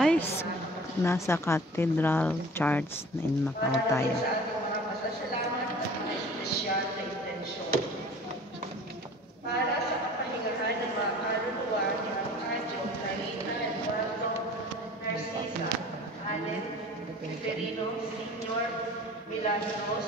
guys, nasa Cathedral Church in Macau tayo. Para sa kapahingahan ng mga kaluluwa ni Arcanjo, Clarita, Eduardo, Narcisa, Allen, Severino, Senior, Milagros,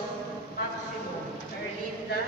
Maximo, Erlinda,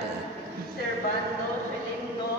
Servando, Felindo,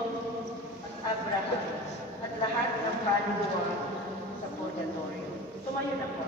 at Abraham, at lahat ng kaluluwa sa purgatorio. Tumayo na po.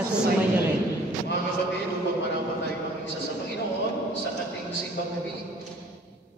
At sumaya rin. Mga kapatid, upang marapat tayo mag-isa sa Panginoon sa ating simbang gabi.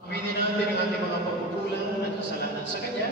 Aminin natin ang ating mga pagkukulang at kasalanan sa Kanya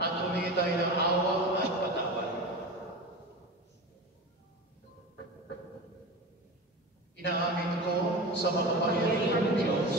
at humingi tayo ng awa at patawad. Inaamin ko sa makapangyarihan ng Diyos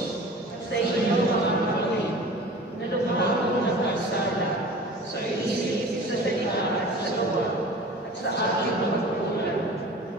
Sa inyo mga kapatid, na lumabang ng kasala sa isip, sa salita at sa luwa, at sa aking mga pagkukulang.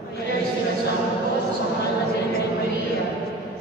Kaya sinasama ko sa pangalan ng Maria,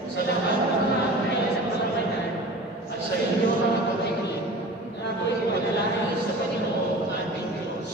sa lahat ng mga anghel na pangalanan, at sa inyo mga kapatid, na ako'y ipanalangin sa Panginoon ating Diyos.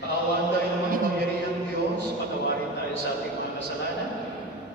Kaawaan tayo ng makapangyarihang Diyos, patawarin tayo sa ating mga kasalanan,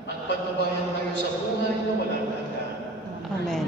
at pagbabayan tayo sa buhay na walang hanggan. Amen.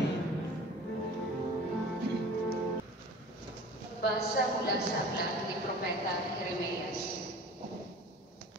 Basa mula sa aklat ni Propeta Jeremias.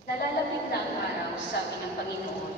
Nalalapit na ang araw, sabi ng Panginoon,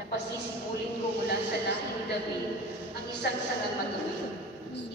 na pasisimulin ko mula sa lahi ni David ang isang sangang matuwid,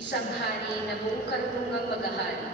isang hari na buong karunungang maghahari.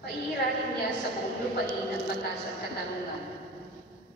Paiirahin niya sa buong lupain ang batas at katarungan.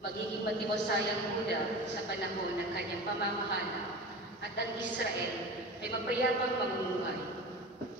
Magiging matiwasayang Huda sa panahon ng kanyang pamamahala at ang Israel ay mapayapang mamumuhay.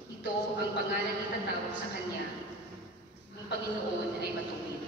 Ito ang pangalan itatawag sa kanya. Ang Panginoon ay matuwid.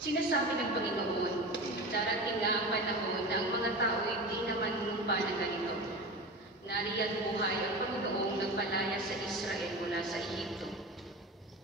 Sinasabi ng Panginoon, darating na ang panahon na ang mga tao hindi na manunumpa ng ganito. Nariyan buhay ang Panginoong nagpalaya sa Israel mula sa Ehipto.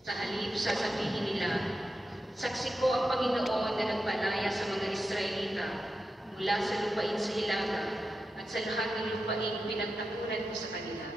Sa halip, sasabihin nila, saksi ko ang Panginoon na nagpalaya sa mga Israelita mula sa lupain sa Hilaga at sa lahat ng lupain pinagtapunan ko sa kanila.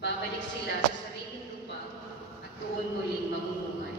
Babalik sila sa sariling lupa at doon muling mamumuhay.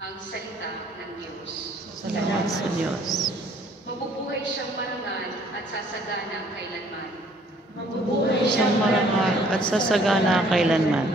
Ang salita ng Diyos. Salamat sa Diyos. Mabubuhay siyang marangal at sasagana kailanman. Mabubuhay Siyang marangal at sasagana kailanman.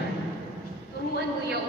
Turuan mo yung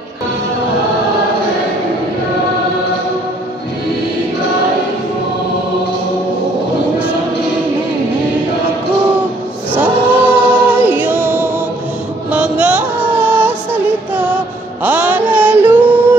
Ako sa iyong mga salita. Hallelujah.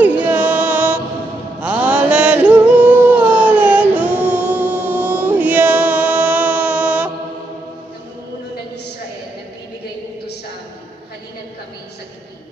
namumuno ng Israel na bibigay utos sa amin. Halinan kami sa gitid.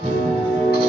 Hallelujah.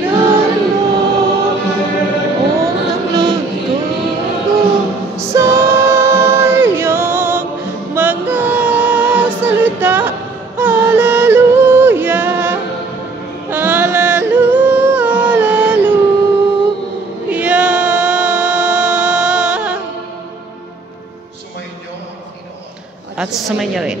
Sumayin niyo ang Panginoon. At sumainyo rin.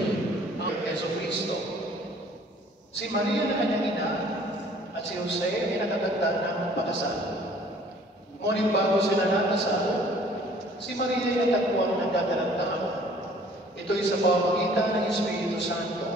Ang Yeso Cristo. Si Maria na kanyang ina at si Jose ay nakatagda ng pakasal. Ngunit bago sila nakasal, si Maria ay natagpuan ng dadalang tao. Ito'y sa pamamagitan ng Espiritu Santo.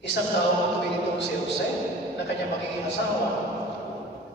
Isang tao ang tuwing itong si Jose na kanyang magiging asawa.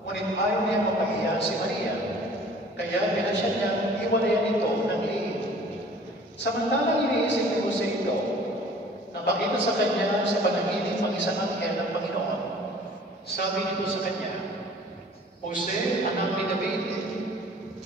Ngunit ayaw niya mapahiya si Maria. Kaya pinasya niyang iwalayan ito ng lihim. Samantalang iniisip ni Jose ito, napakita sa kanya sa panaginip ang isang anghel ng Panginoon. Sabi nito sa kanya, Jose, anak ni David,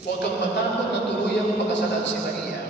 huwag kang matakot na tuluyang pagkasalan si Maria,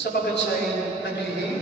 sapagkat siya ay naglihim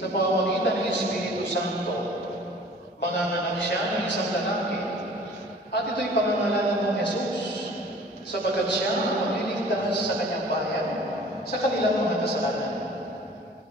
sa pamamagitan ng Espiritu Santo. Manganganak siya ng isang lalaki, at ito'y pangangalanan ng Jesus, sapagkat siya ang magliligtas sa kanyang bayan sa kanilang mga kasalanan.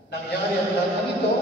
Nangyari ang lahat ng ito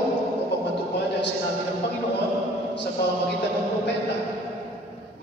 upang matupad ang sinabi ng Panginoon sa pamamagitan ng propeta.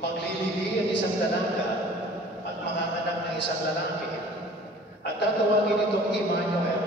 Maglilihi ang isang dalaga at manganganak ng isang lalaki. At tatawagin itong Emmanuel,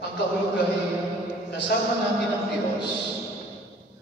ang kahulugan ay kasama natin ang Diyos.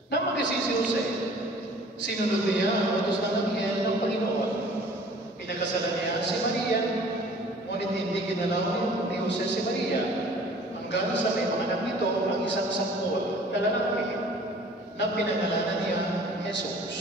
Nang magising si Jose, sinunod niya ang utos ng anghel ng Panginoon. Pinakasalan niya si Maria, ngunit hindi ginalaw ni Jose si Maria hanggang sa may manganak nito ang isang sampol na lalaki na pinangalanan niya Jesus.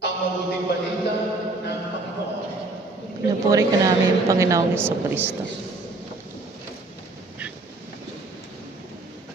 Ang mabuting balita ng Panginoon. Pinupuri ka namin, Panginoong Jesucristo.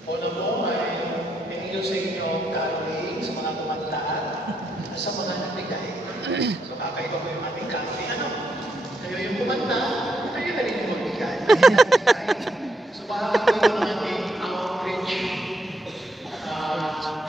Una po ay pinigil sa inyo galing sa mga kumanta at sa mga nabigay. So kakaiba po yung ating coffee. Kayo yung kumanta, kayo na rin yung magbigay. So baka po yung ating outreach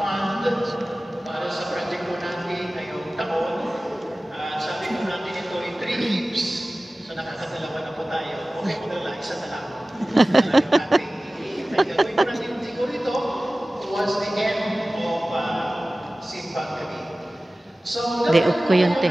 fund para sa project po natin ngayong taon. Sabi po natin ito ay 3 gifts. So nakakadalawa na po tayo. Okay po na lang, isa na lang. Gagawin po natin siguro ito towards the end of simbang gabi. So, Day off ko yun, te.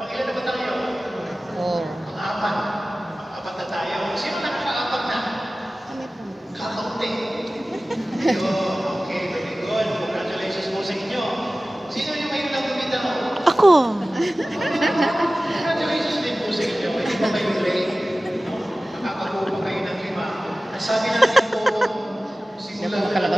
Pangilan na ba tayo?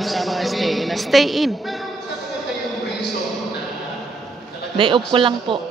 Stay in. Day off ko lang po.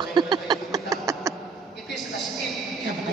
It is as if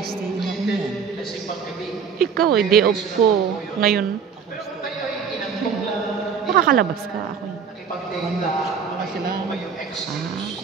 Stay in lang yan. na simbang gabi. Ikaw eh, day off ko. Ngayon, Pero kayo ay inantok lang, makakalabas ka. Ako eh. nakipag-date Mga sila. pa yung excuse.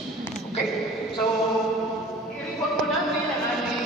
Okay? So, i-report po natin ang ating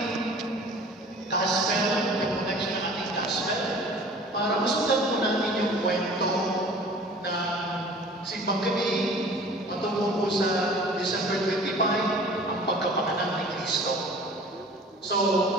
gospel, yung connection ng ating gospel, para masundan po natin yung kwento na simbang gabi patungo po sa December 25, ang pagkapanganak ni Kristo. So,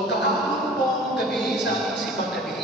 kahapon po ang gabi sa ating simbang gabi,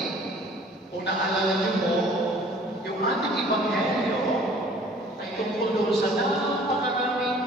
kung naalala niyo po, yung ating ebanghelyo ay tungkol doon sa napakaraming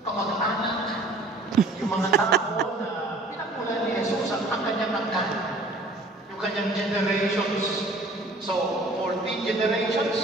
kamag-anak, yung mga tao na pinagmulan ni Jesus ang kanyang angkan, yung kanyang generations. So, 14 generations.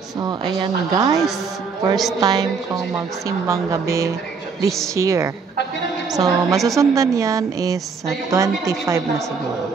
So, ayan guys. First time kong magsimbang gabi this year. At pinanggit po So, natin, masusundan yan is sa 25 na siguro.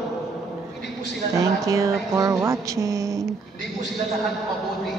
hindi po sila Thank lahat you ay for mabuti. watching. Hindi po sila lahat mabuti.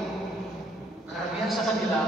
Karamihan sa kanila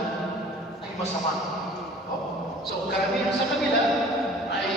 ay masama. Oh. So, karamihan sa kanila ay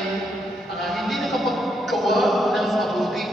hindi nakapaggawa ng mabuti.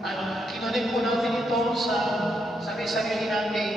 At kinunin po natin ito sa sarili-sarili nating